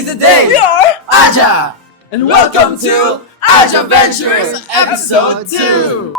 seize the day! We are Aja! And welcome to Aja Ventures Episode 2!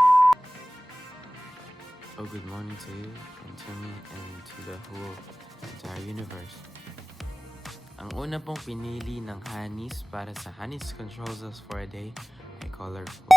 Oh, good morning to you, and to me, and to the whole entire universe. Ang una pong pinili ng Hanis para sa Hanis Controls Us for a Day ay colorful.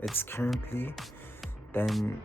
It's currently 10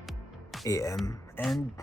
a.m. and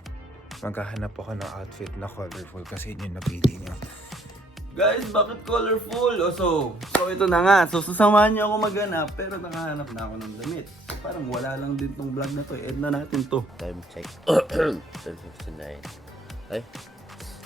maghahanap ako ng outfit na colorful kasi yun yung napili niya. Guys, bakit colorful? So ito na nga. So sasamahan niyo ako maghanap pero nakahanap na ako ng damit. Parang wala lang din tong vlog na to. End na natin to. Time check. 10:59. Ay,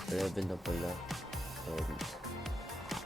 11 na pala.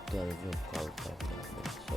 12 yung countdown namin. So,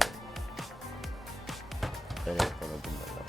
kaya ko na dumalaw.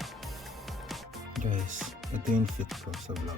Guys, ito yung fit ko sa vlog.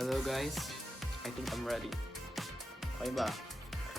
Hello guys, I think I'm ready. Okay ba?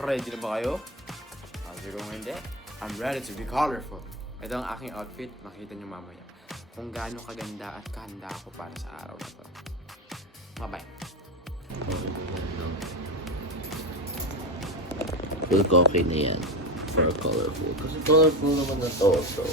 Ready na ba kayo? Siguro nga hindi. I'm ready to be colorful. Ito ang aking outfit, makita nyo mamaya kung gaano kaganda at kahanda ako para sa araw na to. Bye-bye. Feel ko okay na yan for colorful. Kasi colorful naman na to. So,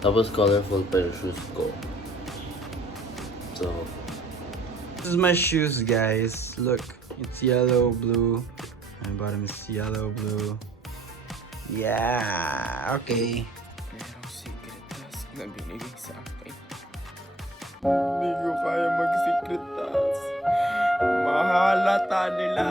tapos colorful pa yung shoes ko. So, This is my shoes, guys. Look, it's yellow, blue. My bottom is yellow, blue. Yeah, okay. Merong secret task na binigay sa akin. Hindi ko kaya mag-secret task. Mahalata nila.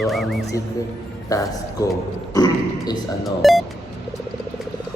so ang secret task ko is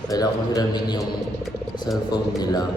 kailangan ko hiramin yung cellphone nila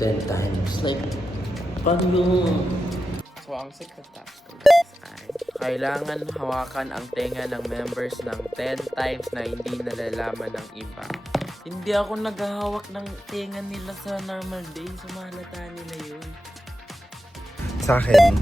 10 times. Like, paano yung... So, ang secret task ko guys ay kailangan hawakan ang tenga ng members ng 10 times na hindi nalalaman ng iba. Hindi ako naghahawak ng tenga nila sa normal day. So, mahalata nila yun. Sa akin,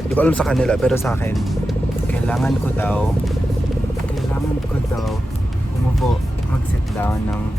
hindi ko alam sa kanila, pero sa akin, kailangan ko daw umupo, mag-sit down ng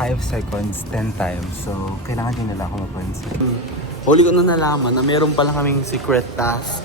5 seconds, 10 times. So, kailangan din nila ako mapansin. Huli ko na nalaman na meron pala kaming secret task.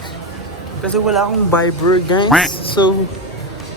Kasi wala akong Viber, guys. So,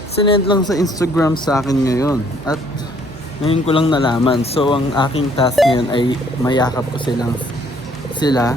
sinend lang sa Instagram sa akin ngayon. At ngayon ko lang nalaman. So, ang aking task ngayon ay mayakap ko sila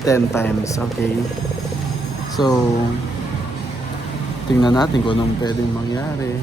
10 times, okay? So, tingnan natin kung anong pwedeng mangyari.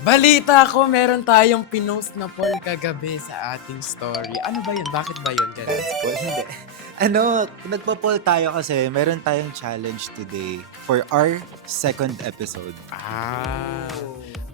Balita ko, meron tayong pinost na poll kagabi sa ating story. Ano ba yun? Bakit ba yun? Ganun? Hindi. Nagpa-poll tayo kasi meron tayong challenge today for our second episode.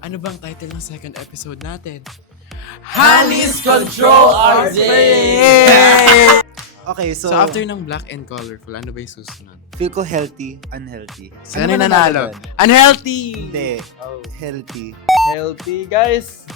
Ano bang title ng second episode natin? Hanis Control Our Day! Okay, So after ng black and colorful, ano ba yung susunod? feel ko healthy, unhealthy. So ano ba yung nanalo? doon? Unhealthy! Hindi. Healthy. Healthy, guys!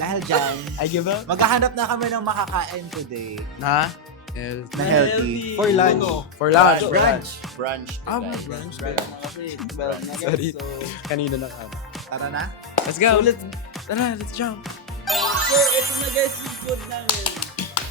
Dahil dyan, I give up. maghahanap na kami ng makakain today Na? Healthy. na healthy. For lunch. For lunch. Brunch. brunch to guys. brunch. Sorry. Kanina na kami. Tara na. Let's go! Let's jump! So, ito na guys yung food namin.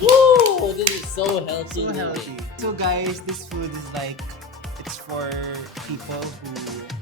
Woo! This is so healthy. So healthy. So guys, this food is like, it's for people who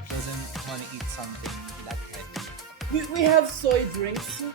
doesn't want to eat something that heavy. We have soy drinks.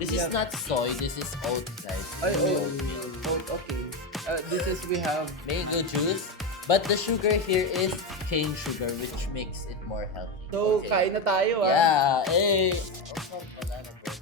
This is not soy, this is oat, guys. Okay. This is we have Mango juice. But the sugar here is cane sugar, which makes it more healthy. So, kain na tayo Yeah, hey! Banana bread.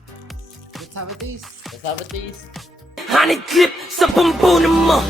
Let's have a taste. Let's have a taste. Honey clip sa pampunan mo.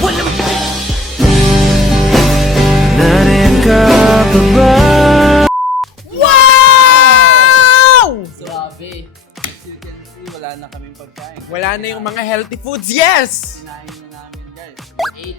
Walang Grabe. As you can see, wala na kaming pagkain. Wala na yung mga healthy foods. Yes! Kinain na namin, guys. 8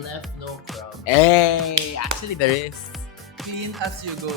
left, no crumb. Hey! Actually, there is. Clean as you go.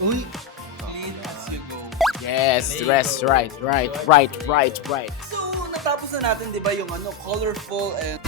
Uy! Clean as you go. Yes, rest, right. So, natapos na natin, di ba, yung colorful and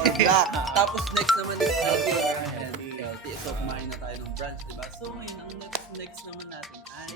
or black. Tapos next naman is healthy or unhealthy. So kumain na tayo ng brunch, diba? So ngayon, ang next naman natin ay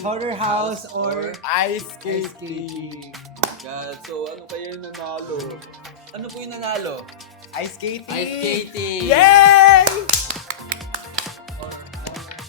Horror house or Ice skating. God, so ano kaya yung nanalo? Ano po yung nanalo? ice skating. Ice skating! Yay!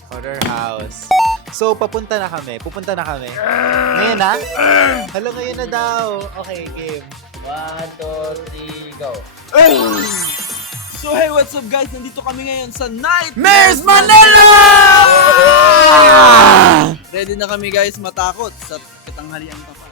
Horror house. So, pupunta na kami. Ngayon na? Hello, ngayon na daw. Okay, game. 1, 2, 3, go! So hey, what's up guys? Nandito kami ngayon sa Mayor's Manila! Ready na kami guys matakot sa katanghalian pa pa.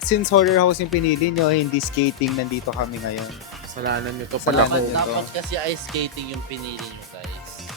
Since horror house yung pinili nyo, hindi skating, nandito kami ngayon. Kasalanan nyo to Kasalanan pala. Dapat kasi ice skating yung pinili nyo, guys.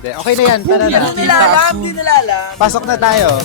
Hindi, okay na yan. Tara na. Hindi nila alam. Pasok na tayo.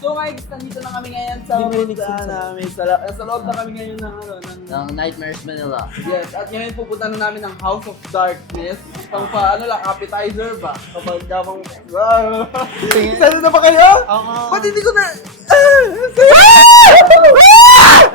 So guys, nandito na kami ngayon sa namin. Sa loob na kami ngayon ng Nightmares Manila. Yes, at ngayon pupunta na namin ng House of Darkness. Pang pa, appetizer ba? Kapag kapang... Wow! Sali na ba kayo? Oo. Ba't hindi ko na...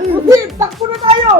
Hindi, takbo na tayo!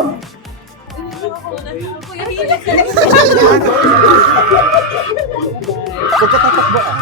Pagkatatakbo ah.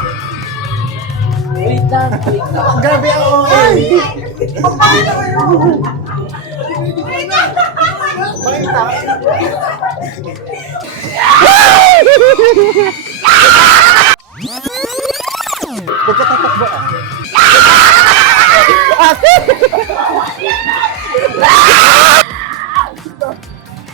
Wait lang. Grabe ako eh. Pagkatatakbo ah.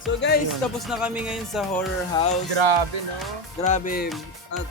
So guys, tapos na kami ngayon sa horror house. Grabe, no? Grabe. At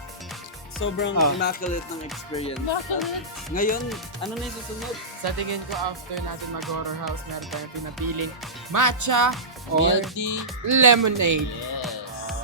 sobrang immaculate ng experience. At ngayon, ano na yung susunod? Sa tingin ko, after natin mag-horror house, meron tayong pinapiling matcha or Milk tea. lemonade. Yes.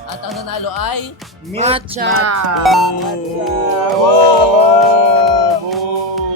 At ang nanalo ay... Matcha!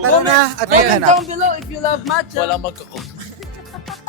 Tara na at Comment maghanap. down below if you love matcha. Walang magkakong.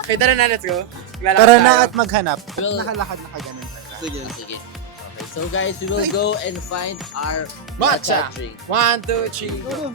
Okay, tara na, let's go. Tara na at maghanap. Well- Nakalakad na kaganon. Sige. Sige. Okay, so guys, we will go and find our Matcha! matcha drink. 1, 2, 3, go.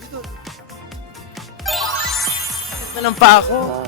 Dito. Ng pa ako.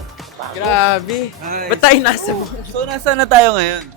Grabe. Nice. Ba't tayo nasa mo? So, nasaan na tayo ngayon?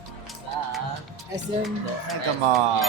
Come on.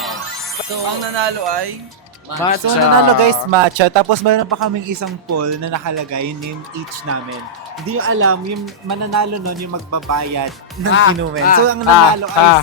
So, Ang nanalo ay... Matcha. So nanalo guys, matcha. Tapos meron pa kaming isang poll na nakalagay, name each namin. Hindi yung alam, yung mananalo nun yung magbabayad ng inumin. So ang nanalo ay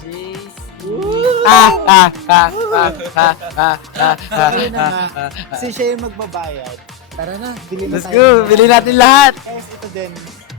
si... Ayun na nga. Kasi siya yung magbabayad. Tara na, bilhin na Let's tayo. go, bilhin natin lahat. Guys, ito din.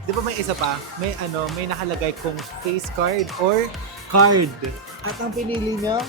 Di ba may isa pa? May may nakalagay kung face card or card. At ang pinili nyo,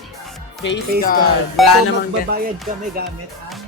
face card. Wala So namang magbabayad kami gamit ang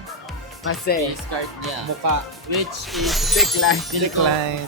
Mase. face card niya. mukha. Which is... Decline. Decline.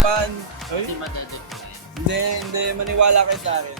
Pan. Hindi matadecline. Hindi. Maniwala kayo sa akin.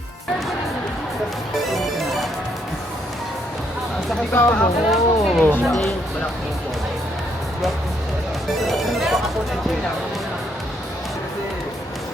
Hindi yung black drink ko.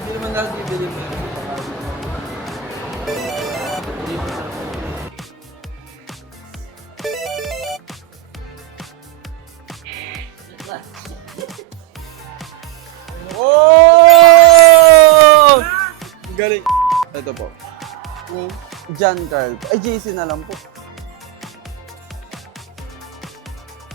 Hindi naman lahat bibili mo. Oh! Galing. Ito po. John Carl. Ay, JC na lang po.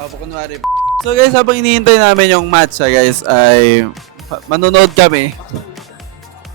Opo, kunwari. So guys, habang hinihintay namin yung matcha guys, ay manonood kami.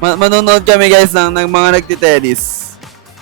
Manonood kami guys ng mga nagtitennis.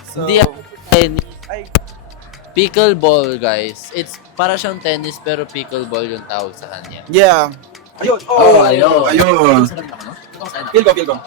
So, Hindi ako tennis. Ay, Pickleball, guys. It's para siyang tennis pero pickleball yung tawag sa kanya. yeah. Ayun. Oh, ayun. Ayun. Feel ko.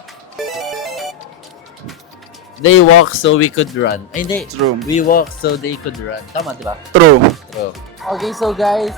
They walk so we could run. Ay, hindi. True. We walk so they could run. Tama, di ba? True. True. Okay, so guys,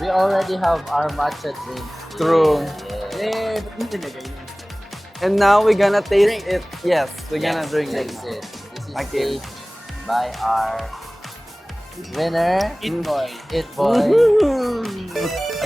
we already have our matcha drink. True. Yeah. Ba't mo nilagay yun? And now we're gonna taste it. Yes, we're gonna Yes, drink that's it. it. This is Okay. taste by our winner, Eat boy. It Boy,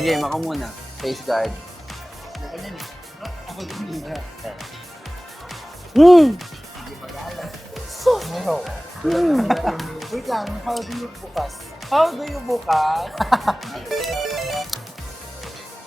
Okay, maka muna. face guard. Wait lang, how do you bukas? How do you bukas?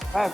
Sarap!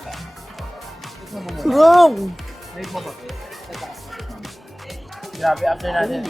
Grabe, after natin.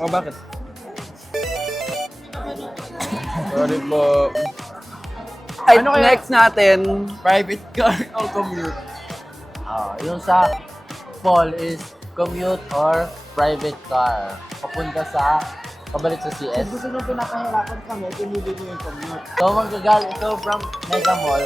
Oh, bakit? Sorry po. Ay, next natin, Private car o commute? Yung sa Paul is commute or private car. Papunta sa, pabalik sa CS. Gusto nung pinakahirapan kami, pinili niyo yung commute. So from Mega Mall,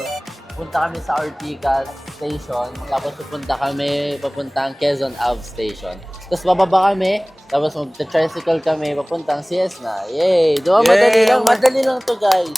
punta kami sa Ortigas Station, tapos papuntang Quezon Ave Station. Tapos bababa kami, tapos mag-tricycle kami, papuntang CS na. Yay! Diba? Yay! Madali lang to guys.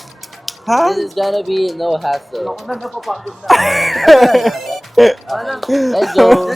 ha? This is gonna be no hassle. Ako na napapagod na. Let's go!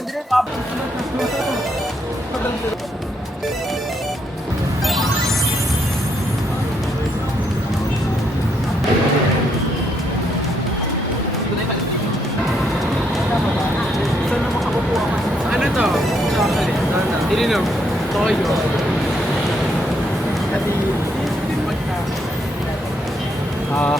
Ano to? Chocolate. Ininom. Toyo.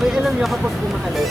May alam niyo kapag kumakalit.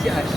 Si Ash.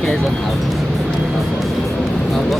Quezon Ave. Opo.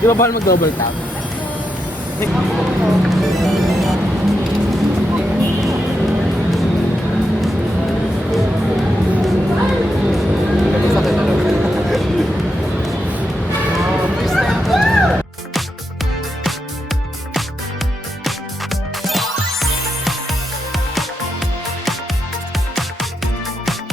Di ba bawal mag-double tap?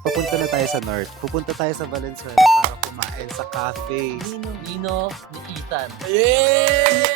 Papunta na tayo sa North. Pupunta tayo sa Valenzuela para kumain sa cafe. Nino ni Ethan.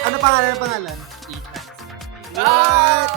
Ano pangalan? Ethan. What?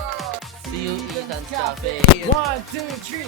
See you, Ethan's Cafe. 1, 2, 3.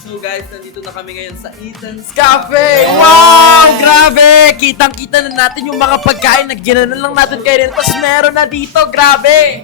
So guys, nandito na kami ngayon sa Ethan's Cafe! Wow! Grabe! Kitang-kita na natin yung mga pagkain na ginanon lang natin kayo rin. Tapos meron na dito. Grabe!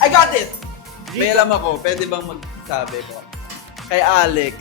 I got it! May alam ako, pwede bang magsabi ko? Kay Alex,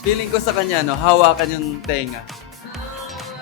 feeling ko sa kanya, no, hawakan yung tenga.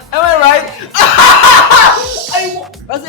Am I right? Kasi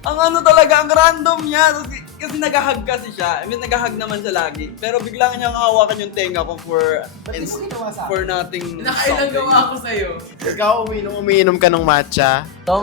ang ano talaga, ang random niya. Kasi nag-hug kasi siya. I mean, nag-hug naman siya lagi. Pero biglang niyang hawakan yung tenga ko for nothing. Nakailang gawa ako sa'yo. Ikaw umiinom ka ng matcha. So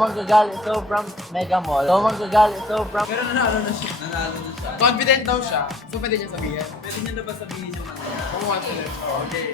from Mega Mall. So from Pero nanalo na siya. Nanalo na siya. Confident daw siya. So pwede niya sabihin. Pwede niya na ba sabihin yung ano? Confident. Okay.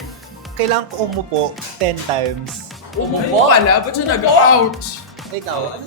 Kailangan ko umupo 10 times. Umupo pala? Ba't siya nag-ouch? Ikaw,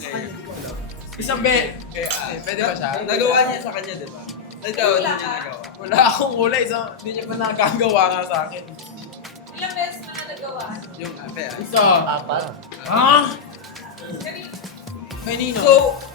Isang bet. Pwede ba siya? Nagawa niya sa kanya, di ba? Ikaw, hindi niya nagawa. Wala akong kulay. So, hindi niya pa nagagawa nga sa akin. Ilang beses mo na nagawa? Yung ape, ah. Isa. Apat. Ha? Kanino?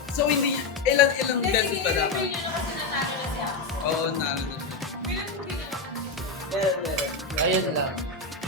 So hindi niya, ilang beses ba dapat? Hindi nyo kasi nanalo na siya. Oo, nalo na siya. Bilang hindi nyo naman. Ayun lang.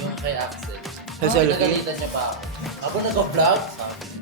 Yung kay Axel. Selfie. Nagalitan niya pa ako. Ako nag-vlog.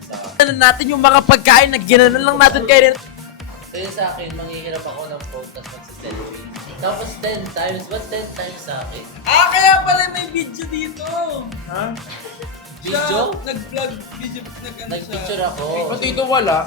Sa Ano natin yung mga pagkain na ginanon lang natin kayo rin. So yun sa akin, manghihirap ako ng phone tapos magsiselfie. Tapos 10 times. Ba't 10 times sa akin? Ah, kaya pala may video dito! Ha? Video? Nag-vlog, video, nag-ano siya. Nag-picture ako. Ba't dito wala?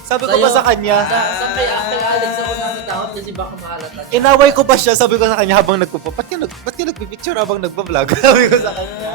Sabi ko pa sa kanya, Sa kay Alex ako natatakot kasi baka mahalata niya. inaway ko pa siya, sabi ko sa kanya habang nagpupo, ba't ka nagpipicture habang nagpa-vlog? Sabi ko sa kanya.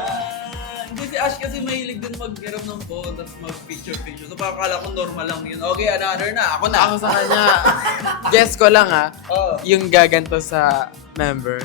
Hindi, si Ash kasi mahilig din mag-grab ng phone tapos mag-picture. So parang kala ko normal lang yun. Okay, another na. Ako na. Ako sa kanya. Guess ko lang Oo. yung gaganto sa member.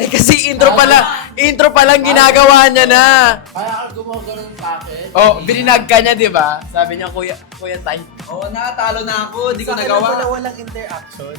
Eh kasi intro pa lang ginagawa niya na. Kaya ka gumagano'n sa akin. Oh, bininag ka niya, di ba? Sabi niya, kuya tayo. Oo, nakatalo na ako. Di ko Sa akin lang pala nagawa. walang interaction.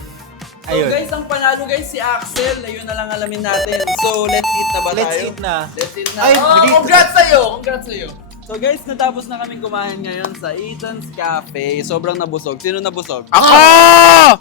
So Ayun. guys, ang panalo guys si Axel. Ayun na lang alamin natin. So, let's eat na ba tayo? Let's eat na. Let's eat na. Ay, Congrats sa'yo! So guys, natapos na kaming kumain ngayon sa Ethan's Cafe. Sobrang nabusog. Sino nabusog? Ako!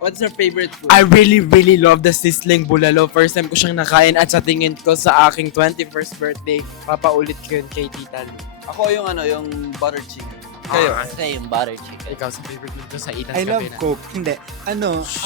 What's your favorite food? I really love the sizzling bulalo. First time ko siyang nakain at sa tingin ko sa aking 21st birthday, papaulit ko yun kay Tita Lu. Ako yung yung butter chicken. Kayo? Kasi yung butter chicken. Ikaw sa favorite mo sa Ethan's I love Cafe na. Coke. Hindi.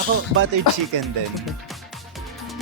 Ako buttered chicken din.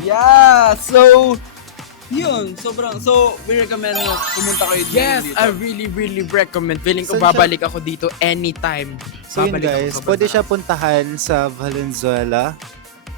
Yeah! So, yun. So, we recommend na pumunta kayo Yes, dito. I really recommend. Feeling ko Saan siya? babalik ako dito anytime. So yun Babalik ako guys, kapag- pwede siya puntahan sa Valenzuela.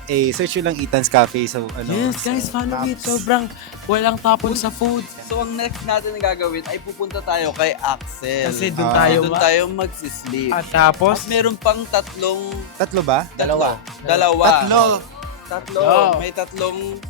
Search nyo lang Ethan's Cafe sa Yes, guys, follow it. Sobrang walang tapon sa food. So, ang next natin na gagawin ay pupunta tayo kay Axel. Kasi doon tayo doon tayo magsisleep. At tapos, At meron pang tatlong... Tatlo ba? Dalawa. Tatlo. Oh. May tatlong...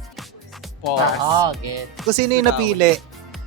Oo, get. Kung sino yung napili,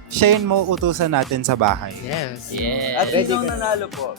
siya yung mauutusan natin sa bahay. yes. Yeah. At sino ang nanalo po?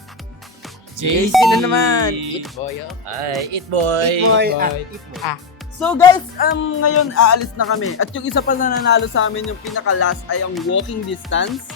JC na naman. Eat boy, oh. Ay, eat boy. Eat boy. Eat boy. So guys, ngayon aalis na kami. At yung isa pa na nanalo sa amin, yung pinaka-last ay ang walking distance.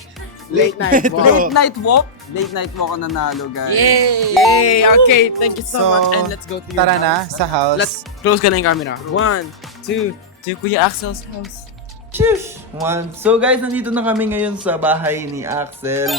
Late night Late night walk. Late night walk ang nanalo, guys. Yay! Okay, thank you so So, much. And let's go to your Tara na, house. sa house. Let's close ka na yung camera. 1, 2, to Kuya Axel's house. Cheers! One. So guys, nandito na kami ngayon sa bahay ni Axel.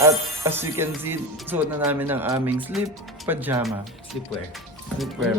At as you can see, suot na namin ang aming pajama. Sleepwear. Sleepwear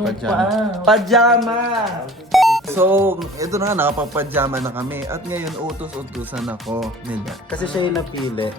pajama. So, ito na nga, nakapag-pajama na kami. At ngayon, utos-utusan ako nila. Kasi siya yung napili.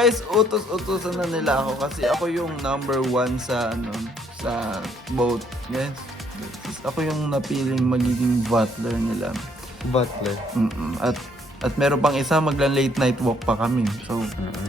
Guys, utos-utusan na nila ako kasi ako yung number 1 sa sa boat. Guys, ako yung napiling magiging butler nila. Butler. At meron pang isa, late night walk pa kami.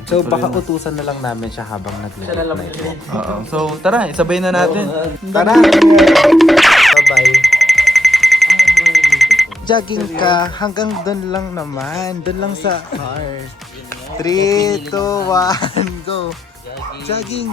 So baka utusan na lang namin siya habang nag-night. So, tara, isabay na natin. Tara! Bye-bye. Jogging ka, hanggang doon lang naman. Doon lang sa car. 3, 2, 1, go! Jogging!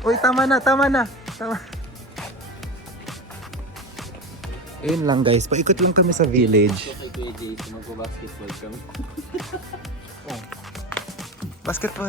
Uy, tama na. Ayun lang guys, paikot lang kami sa village. Magbabasketball kami. Basketball.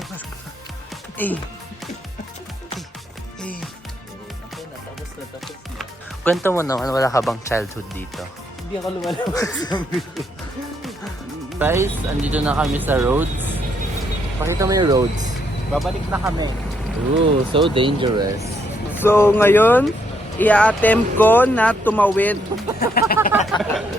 Eh. Kwento mo naman, wala ka bang childhood dito? Hindi ako lumalabas ng Guys, andito na kami sa roads. Pakita mo yung roads. Babalik na kami. Ooh, so dangerous. So, ngayon, i-attempt ko na tumawid.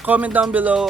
Comment down below,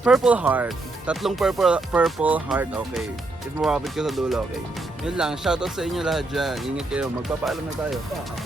purple heart. Tatlong purple heart, okay. If mawapit ko sa dulo, okay. Yun lang, shoutout sa inyo lahat dyan. Ingat kayo, magpapaalam na tayo.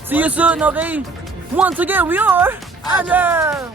See you soon, okay? Once again, we are Adam!